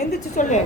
எந்திரிச்சு சொல்லு.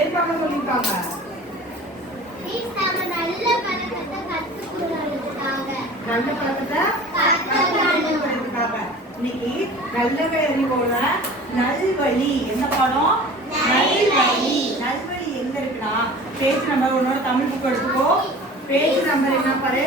எதுக்காக சொல்லிருக்காங்க? நல்ல பழக்கத்தை இன்னைக்கு நல்ல அறிவோட நல்வழி என்ன படம்? நல்வழி. நல்வழி எங்க இருக்குன்னா பேஜ் நம்பர் உன்னோட தமிழ் புக் எடுத்துக்கோ. பேஜ் நம்பர் என்ன பாரு?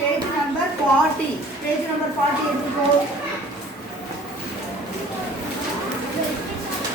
Page number 40. பேஜ் நம்பர் 40 எடுத்துக்கோ.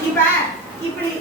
இப்ப இப்படி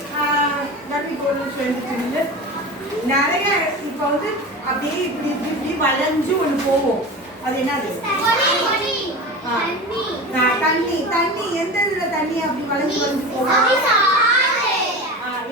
நிறைய இப்ப வந்து அப்படியே இப்படி இப்படி இப்படி வளைஞ்சு ஒண்ணு போவோம். அது என்னது? தண்ணி. தண்ணி எந்த இதுல தண்ணி அப்படி வளைஞ்சு வளைஞ்சு போவோம்?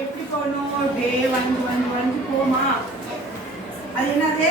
எப்படி போகணும்? அப்படியே வளைஞ்சு வளைஞ்சு வளைஞ்சு போமா? அது என்னது?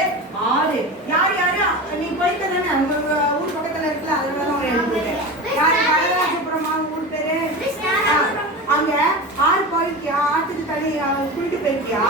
ஆறு. யார் யாரு நீ போயிட்டு தானே உங்க ஊர் பக்கத்துல இருக்குல்ல, அதனால எழுதிட்டேன். யாரு? கலராஜபுரமா ஊர் பேரு? அங்க ஆறு போயிருக்கியா? ஆத்துக்கு தண்ணி குளிக்க போயிருக்கியா?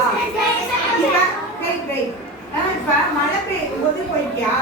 இப்ப மழை பெய்யும் போது போயிருக்கியா?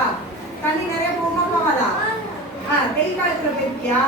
தண்ணி நிறைய போகுமா போகாதா? வெயில் காலத்துல போயிருக்கியா?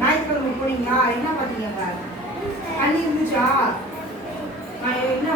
ஞாயிற்றுக்கிழமை போனீங்களா? என்ன பாத்தீங்க? தண்ணி இருந்துச்சா? என்ன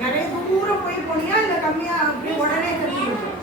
நிறைய தூரம் போய் போனியா இல்ல கம்மியா அப்படியே உடனே தெரிஞ்சு கொடுக்கும்?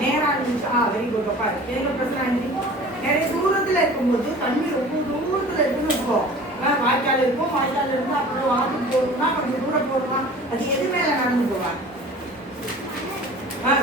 நேரா இருந்துச்சா? Very good. பாரு நிறைய தூரத்துல இருக்கும்போது தண்ணி ரொம்ப தூரத்துல இருக்குன்னு இருக்கும். வாய்க்கால் இருக்கும். வாய்க்கால் இருந்து அப்புறம் வாத்துக்கு போகணும்னா கொஞ்சம் தூரம் போகலாம். அது எது மேல நடந்து போவாங்க?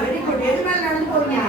Very good. எது மேல நடந்து போவீங்க?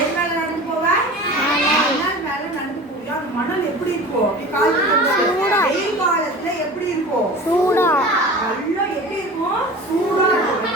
எது மேல நடந்து போவ? மேல நடந்து போவியா? மணல் எப்படி இருக்கும்? வெயில் காலத்துல எப்படி இருக்கும்? சூடா. நல்லா எப்படி இருக்கும்? சூடா இருக்கும்.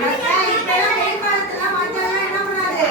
வெயில் காலத்துல வாய்க்கால் என்ன பண்ணாது?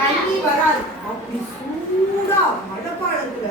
தண்ணி வராது. அப்படி சூடா மழை காலத்துல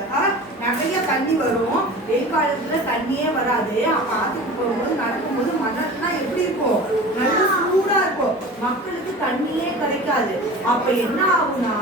நிறைய தண்ணி வரும். வெயில் காலத்துல தண்ணியே வராது. அப்ப ஆத்துக்கு போகும்போது நடக்கும்போது மணல்லாம் எப்படி இருக்கும்? நல்லா சூடா இருக்கும். மக்களுக்கு தண்ணியே கிடைக்காது. அப்ப என்ன ஆகும்னா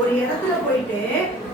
ஒரு இடத்துல போயிட்டு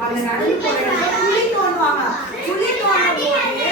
அந்த நடந்து போற இடத்துல குழி தோண்டுவாங்க. குழி தோண்டும் போது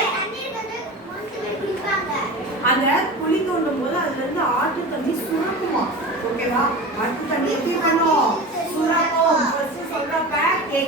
அந்த குழி தோண்டும் போது அதுல இருந்து ஆட்டு தண்ணி சுரக்குமா? ஓகேவா? ஆட்டு தண்ணி எப்படி பண்ணும்? சுரக்கும். சொல்றப்ப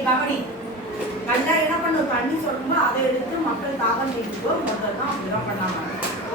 கவனி. நல்லா என்ன பண்ணும்? தண்ணி சொல்லும்போது அதை எடுத்து மக்கள் தாகம் தீர்த்துக்கோ முதல் தான் அப்படிதான் பண்ணாங்க.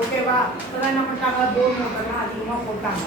ஓகேவா? இப்பதான் என்ன பண்ணாங்க? போர் மோட்டர்லாம் அதிகமா போட்டாங்க.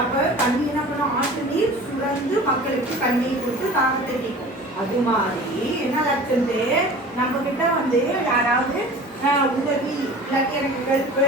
அப்ப தண்ணி என்ன பண்ணும்? ஆட்டு நீர் சுரந்து மக்களுக்கு தண்ணீர் கொடுத்து தாகத்தை தீர்க்கும். அது மாதிரி என்ன ஆச்சுட்டு நம்ம கிட்ட வந்து யாராவது உதவி இல்லாட்டி எனக்கு ஹெல்ப்பு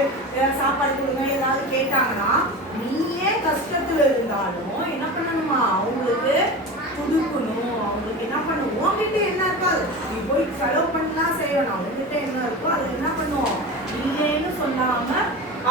சாப்பாடு கொடுங்க ஏதாவது கேட்டாங்கன்னா நீயே கஷ்டத்துல இருந்தாலும் என்ன பண்ணணுமா? அவங்களுக்கு கொடுக்கணும். அவங்களுக்கு என்ன பண்ணுவோம்? உங்ககிட்ட என்ன இருக்காது நீ போய் செலவு பண்ணலாம் செய்யணும். அவங்ககிட்ட என்ன இருக்கோ அதை என்ன பண்ணுவோம்? இல்லைன்னு சொல்லாம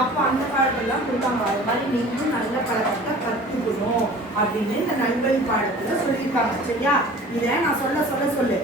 அப்ப அந்த பாடத்தெல்லாம் கொடுத்தாங்க. அது மாதிரி நீங்களும் நல்ல பழக்கத்தை கத்துக்கணும் அப்படின்னு இந்த நல்வழி பாடத்துல சொல்லியிருக்காங்க. சரியா? இத நான் சொல்ல சொல்ல சொல்லு.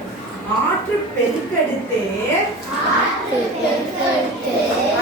ஆற்று பெருக்கெடுத்து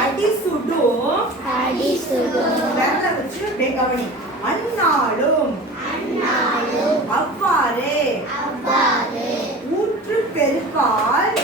அடி சுடும் விரல வச்சு கவனி. அந்நாளும் அவ்வாறே ஊற்று பெருக்கால்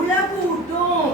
உலகூட்டும்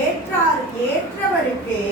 ஏற்றவருக்கு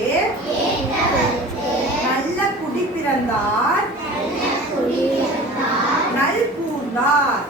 நல்ல குடி பிறந்தார் நல் கூர்ந்தார்.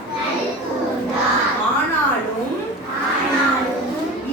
ஆனாலும்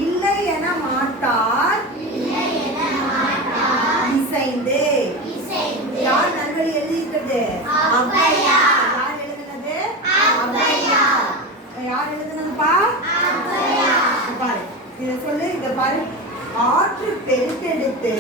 இல்லை என மாட்டார் இசைந்து. யார் நல்வழி எழுதியிருக்கிறது? ஔவையார். யார் எழுதுனது? ஔவையார். யார் எழுதுனதுப்பா? பாரு இத சொல்லு. இத பாரு. ஆற்று பெருக்கெடுத்து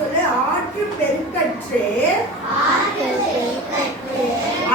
சொல்லு. ஆற்று பெருக்கற்று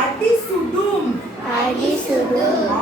அடி சுடும்.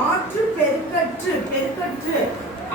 ஆற்று பெருக்கற்று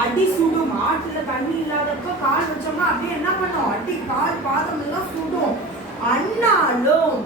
அடி சுடும். ஆற்றுல தண்ணி இல்லாதப்ப கால் வச்சோம்னா அப்படியே என்ன பண்ணும்? அடி கால் பாதம் எல்லாம் சுடும். அந்நாளும்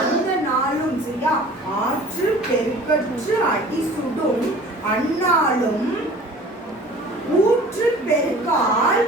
அந்த நாளும் சரியா? ஆற்று பெருக்கற்று அடி சுடும். அந்நாளும் ஊற்று பெருக்கால்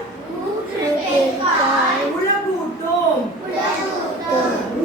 உலகூட்டும்.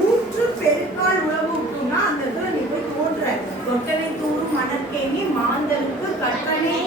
ஊற்று பெருக்கால் உலகூட்டும்னா அந்த இடத்துல நீ போய் தோன்ற தொட்டனை தூரும் மணற்கேணி மாந்தருக்கு கற்றனை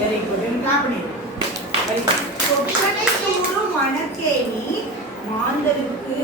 வெரி குட். கிளாப் பண்ணிடு. Very good. சொக்கனை தூரும் மணக்கேணி மாந்தருக்கு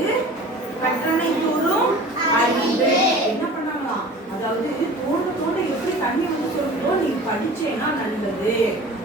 கற்றனை தூரும் அறிவு. என்ன பண்ணாங்களாம்? அதாவது தோண்ட தோண்ட எப்படி தண்ணி வந்து சொல்றோம், நீ படிச்சேனா நல்லது,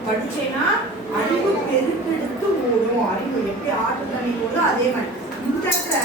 படிச்சேனா அறிவு பெருக்கெடுத்து ஓடும். அறிவு எப்படி ஆற்று தண்ணி ஓடுதோ அதே மாதிரி இந்த இடத்துல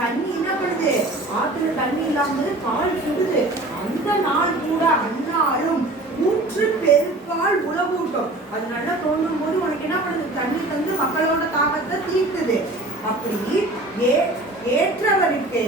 தண்ணி என்ன பண்ணுது, ஆத்துல தண்ணி இல்லாம கால் சுடுது. அந்த நாள் கூட அந்நாளும் ஊற்று பெருக்கால் உலகூட்டும். அது நல்லா தோன்றும் போது உனக்கு என்ன பண்ணுது, தண்ணி தந்து மக்களோட தாகத்தை தீர்த்துது. அப்படி ஏற்றவருக்கு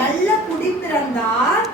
நல்ல குடி பிறந்தார்,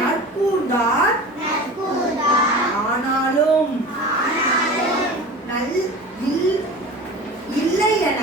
நற்கூர்ந்தார், ஆனாலும் இல்லை என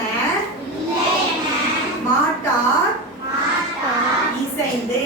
மாட்டார் இசைந்து.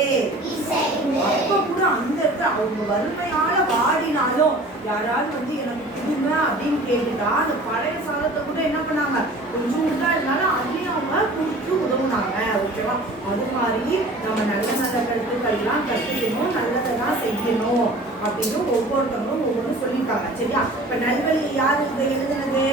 அப்ப கூட அந்த இடத்துல அவங்க வறுமையால வாடினாலும் யாராவது வந்து எனக்கு கொடுங்க அப்படின்னு கேட்டுட்டா அந்த பழைய சாதத்தை கூட என்ன பண்ணாங்க, கொஞ்சம் உண்டா இருந்தாலும் அதையும் அவங்க கொடுத்து உதவுனாங்க. ஓகேவா? அது மாதிரி நம்ம நல்ல நல்ல கருத்துக்கள்லாம் கற்றுக்கணும், நல்லதெல்லாம் செய்யணும் அப்படின்னு ஒவ்வொருத்தவங்களும் ஒவ்வொன்றும் சொல்லியிருக்காங்க. சரியா? இப்ப நல்வழி யார் எழுதுனது?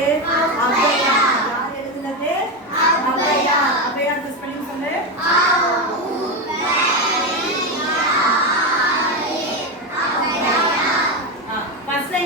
ஔவையார். யார் எழுதுனது? ஔவையார். ஔவையார் ஸ்பெல்லிங் சொல்லு.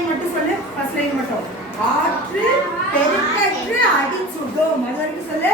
மட்டும் சொல்லு. ஃபர்ஸ்ட் லைன் மட்டும். ஆற்று பெருக்கற்று அடி சுடும். மறுபடியும் சொல்லு.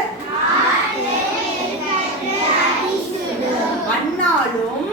அந்நாளும்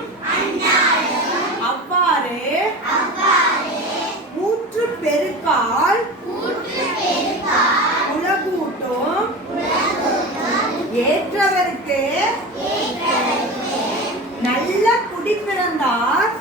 அவ்வாறு ஊற்று பெருக்கால் உலகூட்டும் ஏற்றவருக்கு நல்ல குடி பிறந்தார்,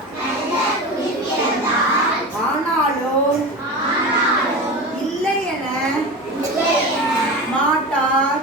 ஆனாலும் இல்லை என மாட்டார்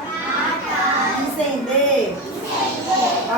இசைந்து.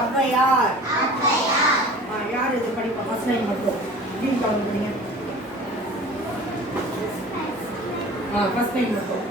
ஔவையார். யார் இது படிப்பா? ஃபர்ஸ்ட் லைன் மட்டும் டீம் கவுண்ட் பண்ணுங்க. ஃபர்ஸ்ட் லைன் மட்டும்.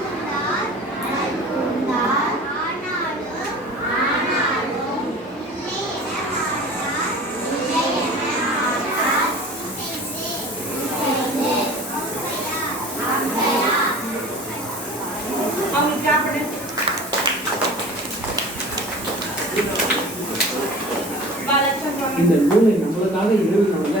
இந்த நூலை நம்மளுக்காக எழுதினவங்க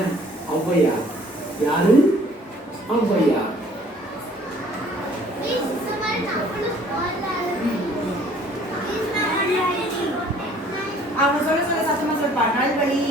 ஔவையார். யாரு? ஔவையார். அவங்க சொல்ல சொல்ல சத்தமா சொல்லுப்பா. நல்வழி.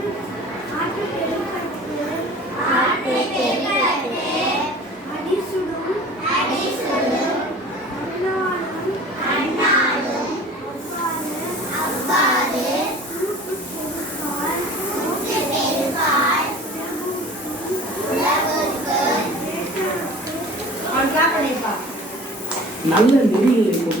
நல்ல நெறிகளுக்கும்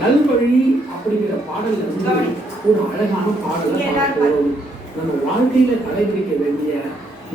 நல்வழி அப்படிங்கிற பாடல்ல வந்து ஒரு அழகான பாடலை பார்க்கிறோம். நம்ம வாழ்க்கையில கடைபிடிக்க வேண்டிய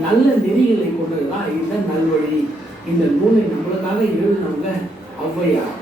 நல்ல நெறிகளை கொண்டதுதான் இந்த நல்வழி. இந்த நூலை நம்மளுக்காக எழுதினவங்க ஔவையார்.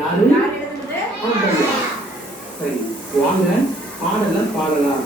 யாரு? ஔவையார். சரி, வாங்க பாடலை பாடலாம்.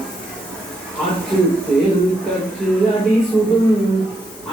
ஆற்று பெருக்கற்று அடி சுடும்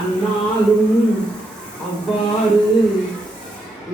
அந்நாளும் அவ்வாறு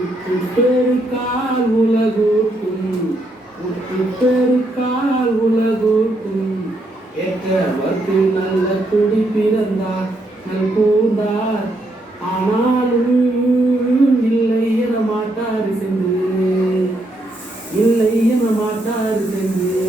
உற்று பெருக்கால் உலகூட்டும், உற்று பெருக்கால் உலகூட்டும் ஏற்றவர்க்கு நல்ல குடி பிறந்தார், நல் கூர்ந்தார், ஆனாலும் இல்லை என மாட்டார் சென்று, இல்லை என மாட்டார் சென்று.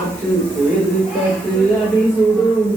ஆற்று பெருக்கற்று அடி சுடும்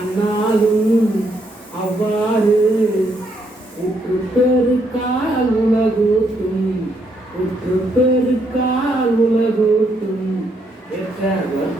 அந்நாளும் அவ்வாறு உற்று பெரு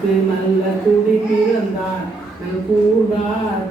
எனக்கு நல்ல குடி பிறந்தார் நல் கூடார்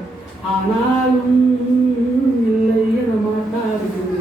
ஆனாலும் இல்லை என மாட்டாருக்குது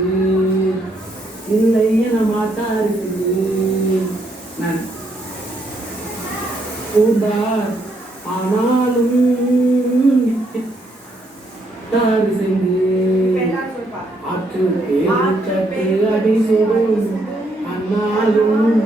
இல்லை என மாட்டாருக்குது நான் கூடார் ஆனாலும் செய்து ஆற்று பேருக்கு அடி சுடும் அண்ணாலும்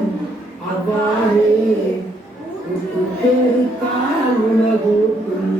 அவ்வாறே உற்று பெருக்கால் உலகூட்டும்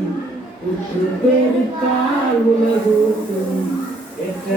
உற்று பெருக்கால் உலகூட்டும் எற்ற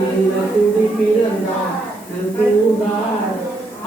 நல்ல குடி பிறந்தார் நல் கூடார்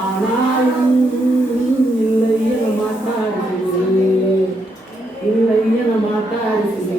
ஆனாலும் இல்லை என மாட்டாருக்குது இல்லை என மாட்டாருக்குது.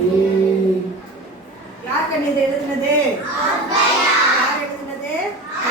யார் கண்ணு இது எழுதுனது? யார் எழுதுனது?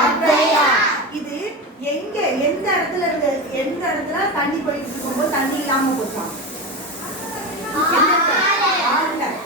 ஔவையா. இது எங்க எந்த இடத்துல இருந்து எந்த இடத்துல தண்ணி போயிட்டு இருக்கும்போது தண்ணி இல்லாம போச்சாம்?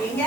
எங்க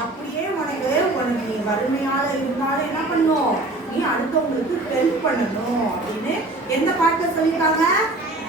அப்படியே உனக்கு நீ வறுமையால இருந்தாலும் என்ன பண்ணும், நீ அடுத்தவங்களுக்கு ஹெல்ப் பண்ணணும் அப்படின்னு எந்த பாட்டுல சொல்லிட்டாங்க?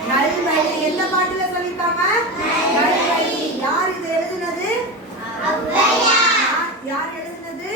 நல்வழி. எந்த பாட்டுல சொல்லிட்டாங்க? நல்வழி. யார் இது எழுதுனது? யார் எழுதுனது?